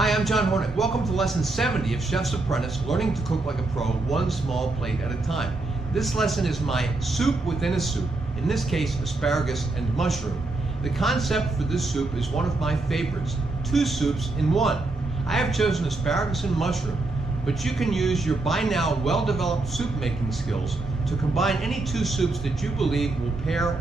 Hi, I'm John Hornick. Welcome to lesson 70 of Chef's Apprentice, learning to cook like a pro, one small plate at a time. This lesson is my soup within a soup, in this case asparagus and mushroom. The concept for this soup is one of my favorites, two soups in one. I have chosen asparagus and mushroom, but you can use your by now well-developed soup making skills to combine any two soups that you believe will pair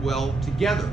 well together.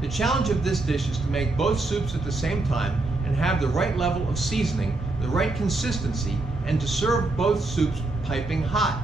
The challenge of this dish is to make both soups at the same time and have the right level of seasoning, the right consistency, and to serve both soups piping hot.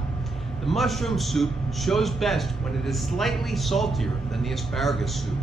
The mushroom soup shows best when it is slightly saltier than the asparagus soup.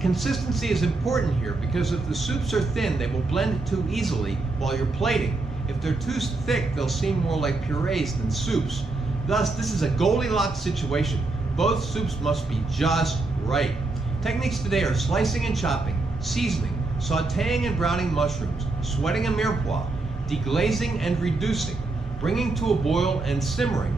Consistency is important here because if the soups are thin, they will blend too easily while you're plating. If they're too thick, they'll seem more like purees than soups. Thus, this is a Goldilocks situation. Both soups must be just right. Techniques today are slicing and chopping, seasoning, sautéing and browning mushrooms, sweating a mirepoix, deglazing and reducing, bringing to a boil and simmering,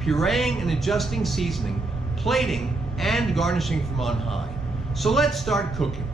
pureeing and adjusting seasoning, plating, and garnishing from on high. So let's start cooking.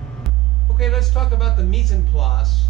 Okay, let's talk about the mise en place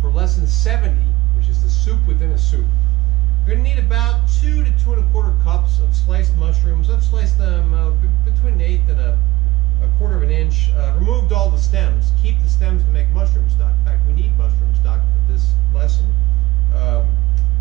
for lesson 70, which is the soup within a soup. You're going to need about 2 to 2 1/4 cups of sliced mushrooms. I've sliced them between an eighth and a quarter of an inch. Removed all the stems. Keep the stems to make mushroom stock. In fact, we need mushroom stock for this lesson.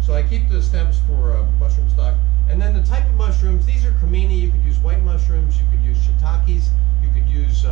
So I keep the stems for mushroom stock. And then the type of mushrooms, these are cremini. You could use white mushrooms. You could use shiitakes. You could use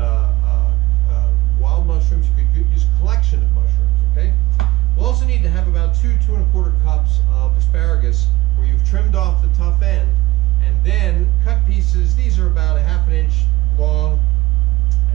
wild mushrooms. You could use a collection of mushrooms, okay? We'll also need to have about 2 to 2 1/4 cups of asparagus where you've trimmed off the tough end and then cut pieces. These are about 1/2 inch long.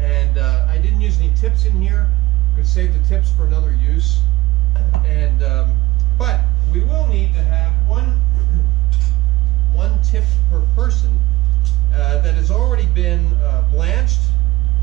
And I didn't use any tips in here. Could save the tips for another use. And but we will need to have one tip per person that has already been blanched,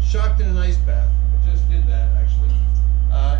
shocked in an ice bath. I just did that actually.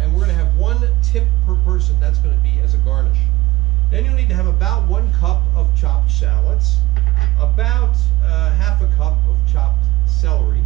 And we're going to have 1 tip per person. That's going to be as a garnish. Then you'll need to have about 1 cup of chopped shallots, about 1/2 cup of chopped celery,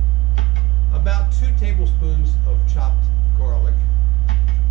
about 2 tablespoons of chopped garlic.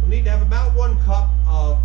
We'll need to have about 1 cup of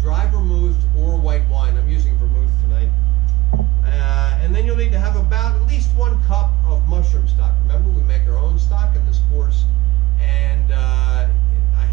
dry vermouth or white wine. I'm using vermouth tonight. And then you'll need to have about at least 1 cup of mushroom stock. Remember, we make our own stock in this course. And I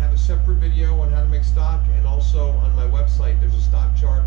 have a separate video on how to make stock, and also on my website there's a stock chart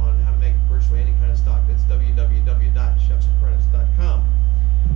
on how to make virtually any kind of stock. That's www.chefsapprentice.com.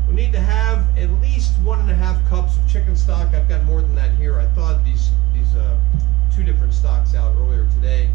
We need to have at least 1.5 cups of chicken stock. I've got more than that here. I thawed these 2 different stocks out earlier today.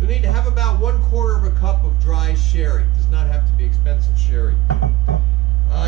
You'll need to have about 1/4 cup of dry sherry. It does not have to be expensive sherry.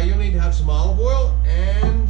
You'll need to have some olive oil and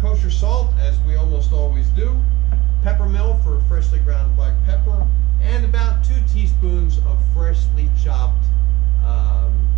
kosher salt, as we almost always do. Peppermill for freshly ground black pepper, and about 2 teaspoons of freshly chopped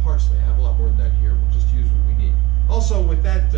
parsley. I have a lot more than that here. We'll just use what we need. Also, with that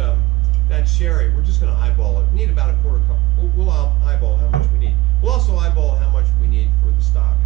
sherry, we're just going to eyeball it. We need about 1/4 cup. We'll eyeball how much we need. We'll also eyeball how much we need for the stock.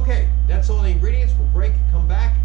Okay, that's all the ingredients. We'll break, come back,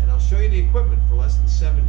and I'll show you the equipment for lesson 70.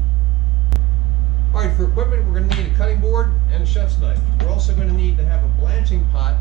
All right, for equipment, we're going to need a cutting board and a chef's knife. We're also going to need to have a blanching pot,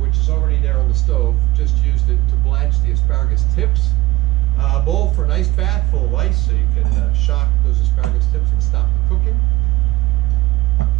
which is already there on the stove. Just used it to blanch the asparagus tips. A bowl for an ice bath full of ice so you can shock those asparagus tips and stop the cooking.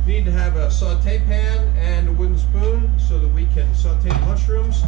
We need to have a saute pan and a wooden spoon so that we can saute the mushrooms.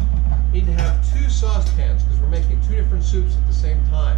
We need to have 2 saucepans because we're making 2 different soups at the same time,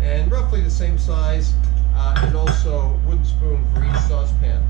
and roughly the same size, and also wooden spoon for each saucepan.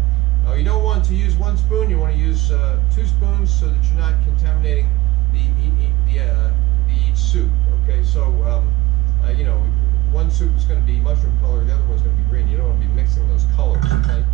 You don't want to use 1 spoon, you want to use 2 spoons so that you're not contaminating each soup. Okay, so you know, 1 soup is going to be mushroom color, the other one's going to be green. You don't want to be mixing those colors. Okay.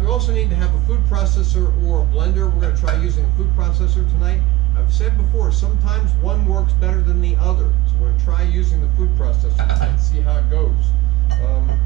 We also need to have a food processor or a blender. We're going to try using a food processor tonight. I've said before, sometimes one works better than the other, so we're going to try using the food processor tonight and see how it goes.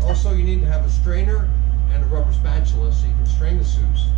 Also, you need to have a strainer and a rubber spatula so you can strain the soups.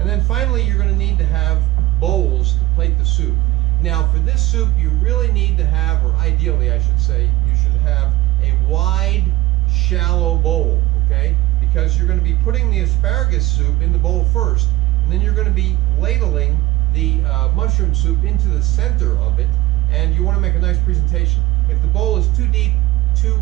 And then finally, you're going to need to have bowls to plate the soup. Now, for this soup, you really need to have, or ideally I should say, you should have a wide, shallow bowl, okay? Because you're going to be putting the asparagus soup in the bowl first, and then you're going to be ladling the mushroom soup into the center of it, and you want to make a nice presentation. If the bowl is too deep, too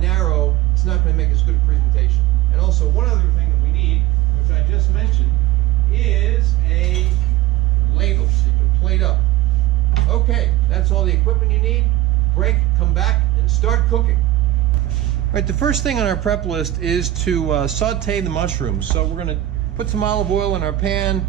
narrow, it's not going to make as good a presentation. And also, one other thing that we need, which I just mentioned, is a ladle so you can plate up. Okay, that's all the equipment you need. Break, come back, and start cooking. All right, the first thing on our prep list is to saute the mushrooms. So we're going to put some olive oil in our pan,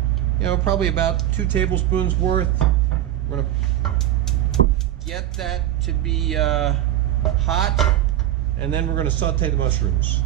probably about 2 tablespoons worth. We're going to get that to be hot, and then we're going to saute the mushrooms.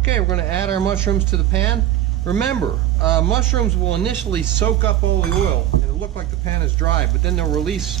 Okay, we're going to add our mushrooms to the pan. Remember, mushrooms will initially soak up all the oil, and it'll look like the pan is dry, but then they'll release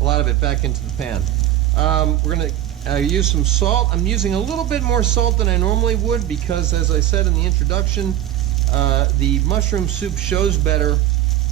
a lot of it back into the pan. We're going to use some salt. I'm using a little bit more salt than I normally would because, as I said in the introduction, the mushroom soup shows better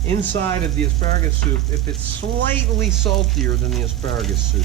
inside of the asparagus soup if it's slightly saltier than the asparagus soup.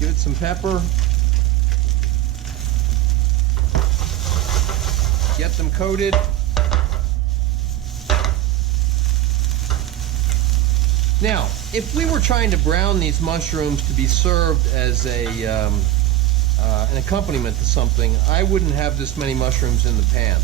Give it some pepper. Get them coated. Now, if we were trying to brown these mushrooms to be served as an accompaniment to something, I wouldn't have this many mushrooms in the pan,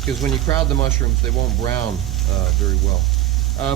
because when you crowd the mushrooms, they won't brown very well.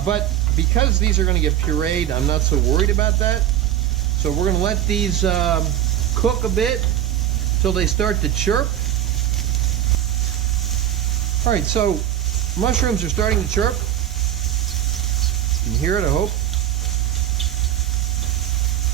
But because these are going to get pureed, I'm not so worried about that. So we're going to let these cook a bit till they start to chirp. All right, so mushrooms are starting to chirp. You can hear it, I hope.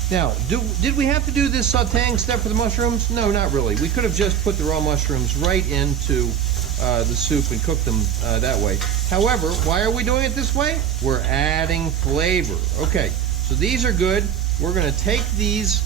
Now, did we have to do this sauteing step for the mushrooms? No, not really. We could have just put the raw mushrooms right into the soup and cooked them that way. However, why are we doing it this way? We're adding flavor. Okay, so these are good. We're going to take these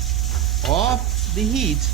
off the heat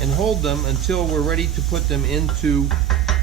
and hold them until we're ready to put them into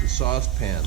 the saucepan.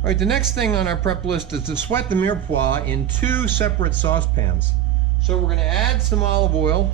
All right, the next thing on our prep list is to sweat the mirepoix in 2 separate saucepans. So we're going to add some olive oil,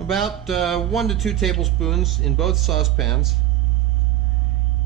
about 1 to 2 tablespoons in both saucepans,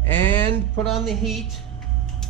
and put on the heat.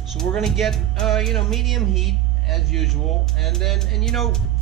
So we're going to get medium heat as usual, and then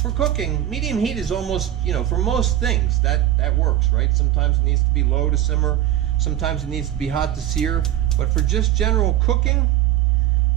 for cooking, medium heat is almost for most things that works, right? Sometimes it needs to be low to simmer, sometimes it needs to be hot to sear. But for just general cooking,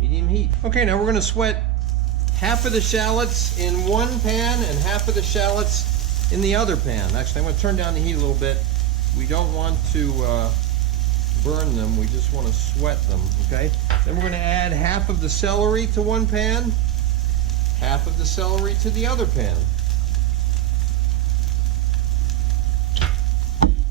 medium heat. Okay, now we're going to sweat half of the shallots in one pan and half of the shallots in the other pan. Actually, I'm going to turn down the heat a little bit. We don't want to burn them. We just want to sweat them, okay? Then we're going to add half of the celery to one pan, half of the celery to the other pan.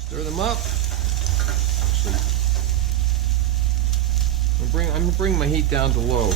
Stir them up. I'm going to bring my heat down to low.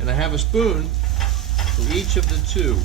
And I have a spoon for each of the 2.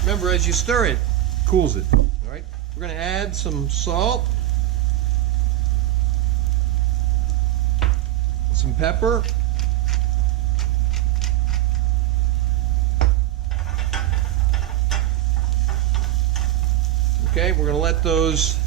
Remember, as you stir it, it cools it. All right? We're going to add some salt, some pepper, okay, we're going to let those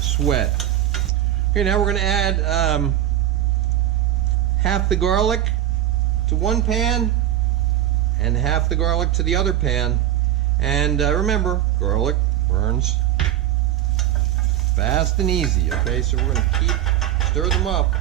sweat. Okay, now we're going to add half the garlic to one pan and half the garlic to the other pan. And remember, garlic burns fast and easy. Okay, so we're going to stir them up.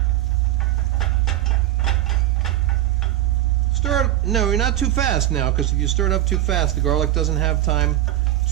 No, not too fast now, because if you stir it up too fast, the garlic doesn't have time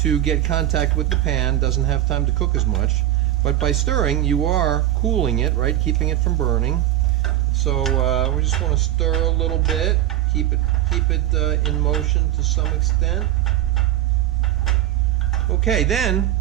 to get contact with the pan, doesn't have time to cook as much. But by stirring, you are cooling it, right? Keeping it from burning. So we just want to stir a little bit, keep it in motion to some extent. Okay, then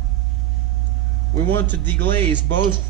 we want to deglaze both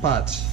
pots.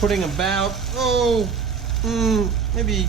Putting about maybe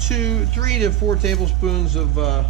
3 to 4 tablespoons of the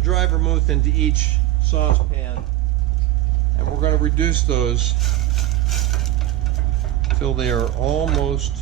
dry vermouth into each saucepan. And we're going to reduce those till they are almost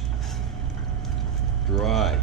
dry.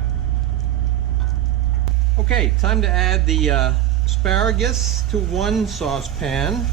Okay, time to add the asparagus to one saucepan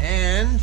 and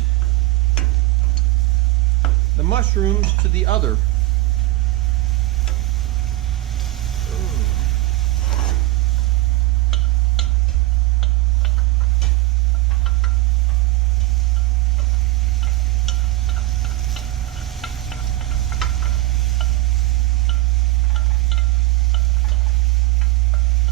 the mushrooms to the other.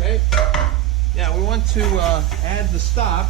Okay, now we want to add the stock.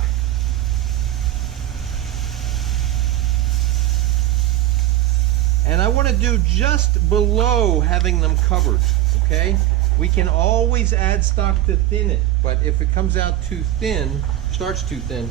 And I want to do just below having them covered, okay? We can always add stock to thin it, but if it comes out too thin, starts too thin,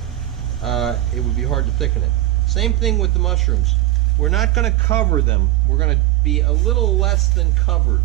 it would be hard to thicken it. Same thing with the mushrooms. We're not going to cover them. We're going to be a little less than covered.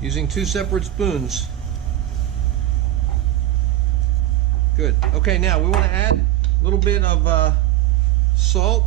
Using 2 separate spoons. Good. Okay, now we want to add a little bit of salt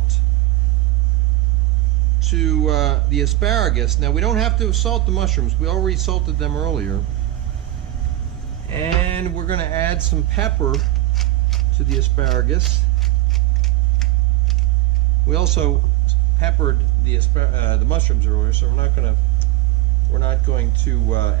to the asparagus. Now we don't have to salt the mushrooms. We already salted them earlier. And we're going to add some pepper to the asparagus. We also peppered the mushrooms earlier, so we're not going to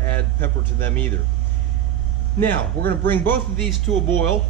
add pepper to them either. Now we're going to bring both of these to a boil,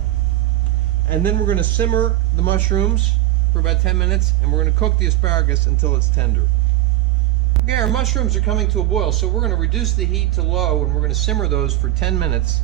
and then we're going to simmer the mushrooms for about 10 minutes, and we're going to cook the asparagus until it's tender. Okay, our mushrooms are coming to a boil, so we're going to reduce the heat to low, and we're going to simmer those for 10 minutes.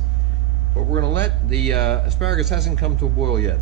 But we're going to let the asparagus hasn't come to a boil yet.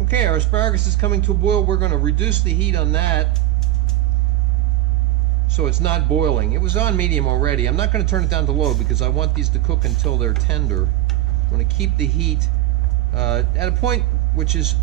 Okay, our asparagus is coming to a boil. We're going to reduce the heat on that so it's not boiling. It was on medium already. I'm not going to turn it down to low because I want these to cook until they're tender. I'm going to keep the heat at a point which is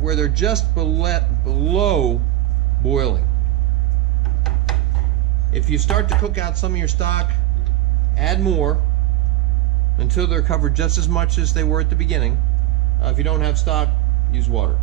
where they're just below boiling. If you start to cook out some of your stock, add more until they're covered just as much as they were at the beginning. If you don't have stock, use water.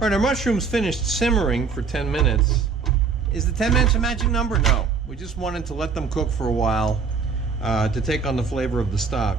All right, our mushrooms finished simmering for 10 minutes. Is the 10 minutes a magic number? No. We just wanted to let them cook for a while to take on the flavor of the stock.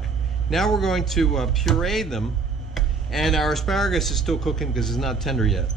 Now we're going to puree them, and our asparagus is still cooking because it's not tender yet.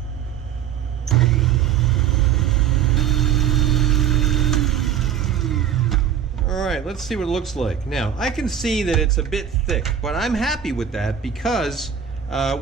All right, let's see what it looks like. Now, I can see that it's a bit thick, but I'm happy with that because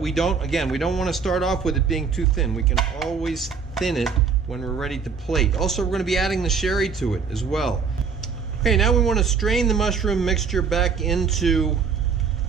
we don't want to start off with it being too thin. We can always thin it when we're ready to plate. Also, we're going to be adding the sherry to it as well. Okay, now we want to strain the mushroom mixture back into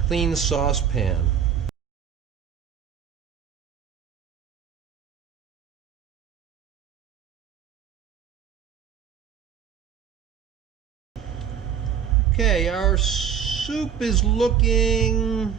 clean saucepan. Okay, our soup is looking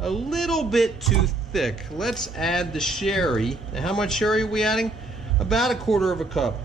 a little bit too thick. Let's add the sherry. Now, how much sherry are we adding? About 1/4 cup.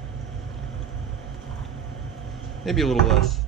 Maybe a little less.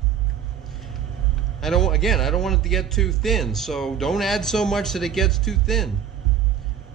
I don't want it to get too thin, so don't add so much that it gets too thin.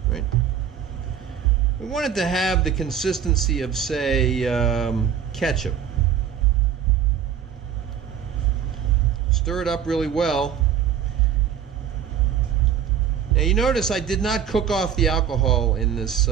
Right? We want it to have the consistency of, say, ketchup. Stir it up really well. Now you notice I did not cook off the alcohol in this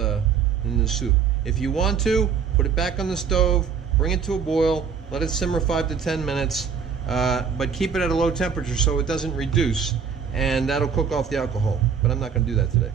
soup. If you want to, put it back on the stove, bring it to a boil, let it simmer 5 to 10 minutes, but keep it at a low temperature so it doesn't reduce, and that'll cook off the alcohol. But I'm not going to do that today.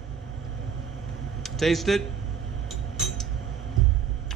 Taste it.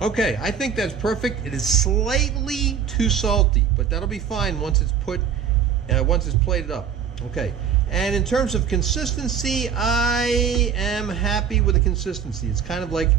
Okay, I think that's perfect. It is slightly too salty, but that'll be fine once it's plated up. Okay, and in terms of consistency, I am happy with the consistency. It's kind of like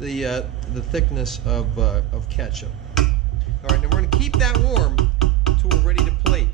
the thickness of ketchup. All right, now we're going to keep that warm until we're ready to plate.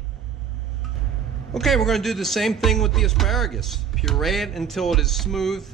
Okay, we're going to do the same thing with the asparagus. Puree it until it is smooth.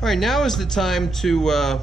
All right, now is the time to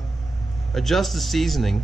adjust the seasoning.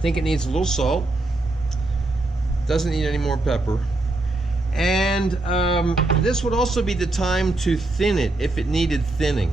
I think it needs a little salt. Doesn't need any more pepper. And this would also be the time to thin it if it needed thinning.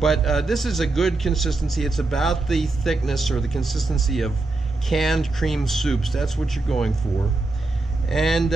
But this is a good consistency. It's about the thickness or the consistency of canned cream soups. That's what you're going for. And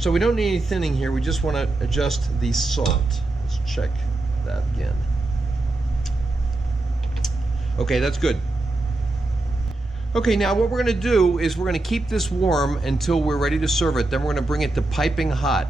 so we don't need any thinning here. We just want to adjust the salt. Let's check that again. Okay, that's good. Okay, now what we're going to do is we're going to keep this warm until we're ready to serve it. Then we're going to bring it to piping hot.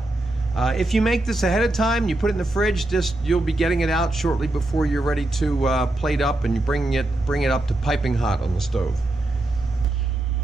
If you make this ahead of time, you put it in the fridge, you'll be getting it out shortly before you're ready to plate up, and you bring it up to piping hot on the stove.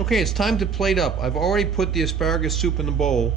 Okay, it's time to plate up. I've already put the asparagus soup in the bowl,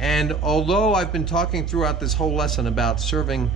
and although I've been talking throughout this whole lesson about serving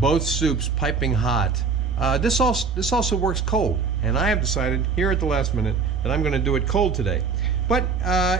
both soups piping hot, this also works cold, and I have decided here at the last minute that I'm going to do it cold today. But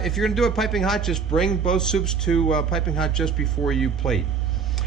if you're going to do it piping hot, just bring both soups to piping hot just before you plate.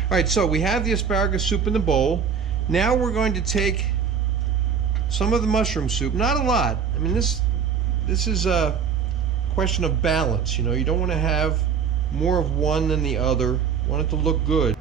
All right, so we have the asparagus soup in the bowl. Now we're going to take some of the mushroom soup, not a lot. I mean, this is a question of balance. You know, you don't want to have more of one than the other. You want it to look good.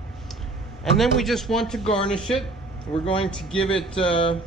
And then we just want to garnish it. We're going to give it a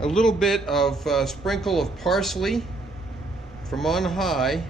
little bit of sprinkle of parsley from on high.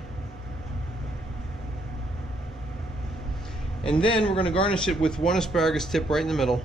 And then we're going to garnish it with one asparagus tip right in the middle.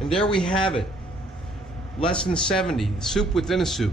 And there we have it. Lesson 70, the soup within a soup.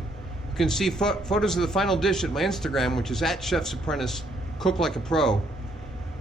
You can see photos of the final dish at my Instagram, which is @ChefsApprentice, Cook Like a Pro.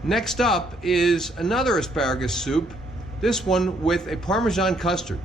Next up is another asparagus soup, this one with a Parmesan custard.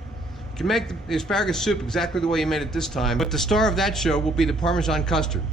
You can make the asparagus soup exactly the way you made it this time, but the star of that show will be the Parmesan custard.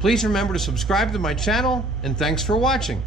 Please remember to subscribe to my channel, and thanks for watching.